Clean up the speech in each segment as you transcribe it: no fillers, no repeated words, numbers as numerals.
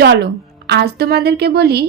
চলো আজ তোমাদেরকে বলি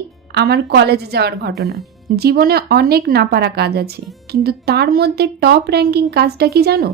আমার কলেজে যাওয়ার ঘটনা। জীবনে অনেক না পারা কাজ আছে, কিন্তু তার মধ্যে টপ র্যাঙ্কিং কাজটা কি জানো?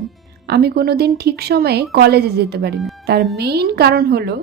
আমি কোনোদিন ঠিক সময়ে কলেজে যেতে পারি না। তার মেইন কারণ হলো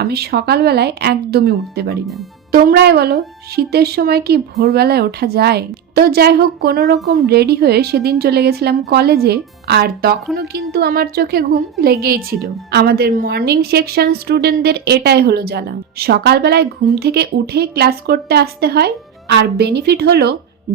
আমি সকালবেলায় একদমই উঠতে পারি না। তোমরাই বলো, শীতের সময় কি ভোরবেলায় ওঠা যায়? তো যাই হোক, কোনো রকম রেডি হয়ে সেদিন চলে গেছিলাম কলেজে। আর তখনও কিন্তু আমার চোখে ঘুম লেগেই ছিল। আমাদের মর্নিং সেকশন স্টুডেন্টদের এটাই হলো জ্বালা, সকালবেলায় ঘুম থেকে উঠেই ক্লাস করতে আসতে হয়। আর বেনিফিট হলো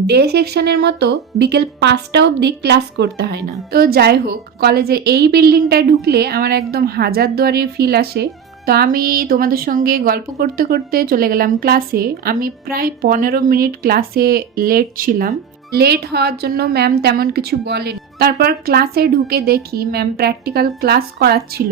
ডে সেকশনের মতো বিকেল 5টা অবধি ক্লাস করতে হয় না। তো যাই হোক, কলেজের এই বিল্ডিংটায় ঢুকলে আমার একদম হাজারদুয়ারির ফিল আসে। তো আমি তোমাদের সঙ্গে গল্প করতে করতে চলে গেলাম ক্লাসে। আমি প্রায় 15 মিনিট ক্লাসে লেট ছিলাম। লেট হওয়ার জন্য ম্যাম তেমন কিছু বলেনি। তারপর ক্লাসে ঢুকে দেখি ম্যাম প্র্যাকটিক্যাল ক্লাস করাচ্ছিল।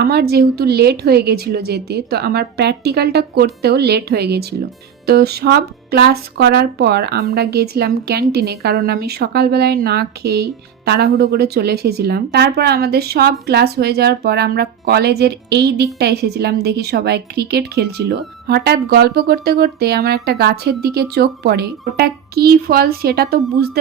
আমার যেহেতু লেট হয়ে গেছিলো যেতে, তো আমার প্র্যাকটিক্যালটা করতেও লেট হয়ে গেছিলো। তো সব ক্লাস করার পর আমরা গিয়েছিলাম ক্যান্টিনে, কারণ আমি সকালবেলায় না খেয়েই তাড়াহুড়ো করে চলে এসেছিলাম। তারপর আমাদের সব ক্লাস হয়ে যাওয়ার পর আমরা কলেজের এই দিকটা এসেছিলাম, দেখি সবাই ক্রিকেট খেলছিল। হঠাৎ গল্প করতে করতে আমার একটা গাছের দিকে চোখ পড়ে। ওটা কি ফল সেটা তো বুঝতে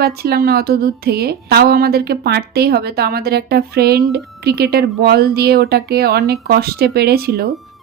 পারছিলাম না অত দূর থেকে, তাও আমাদেরকে পারতেই হবে। তো আমাদের একটা ফ্রেন্ড ক্রিকেটের বল দিয়ে ওটাকে অনেক কষ্টে পেরেছিল।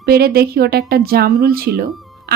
পেরে দেখি ওটা একটা জামরুল ছিল।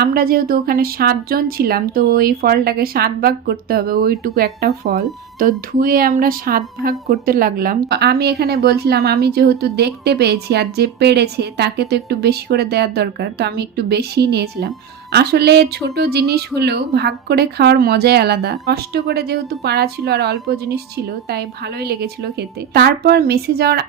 আমরা যেহেতু ওখানে 7 জন ছিলাম, তো ওই ফলটাকে 7 ভাগ করতে হবে, ওইটুকু একটা ফল। তো ধুয়ে আমরা 7 ভাগ করতে লাগলাম। আমি এখানে বলছিলাম আমি যেহেতু দেখতে পেয়েছি আর যে পেরেছে তাকে তো একটু বেশি করে দেওয়ার দরকার, তো আমি একটু বেশি নিয়েছিলাম। আসলে ছোট জিনিস হলেও ভাগ করে খাওয়ার মজাই আলাদা। কষ্ট করে যেহেতু পাড়া ছিল আর অল্প জিনিস ছিল, তাই ভালোই লেগেছিল খেতে। তারপর মেসে যাওয়ার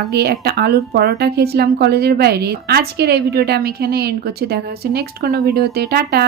আগে একটা আলুর পরোটা খেয়েছিলাম কলেজের বাইরে। আজকের এই ভিডিওটা আমি এখানে এন্ড করছি। দেখা হচ্ছে নেক্সট কোনো ভিডিওতে। টাটা।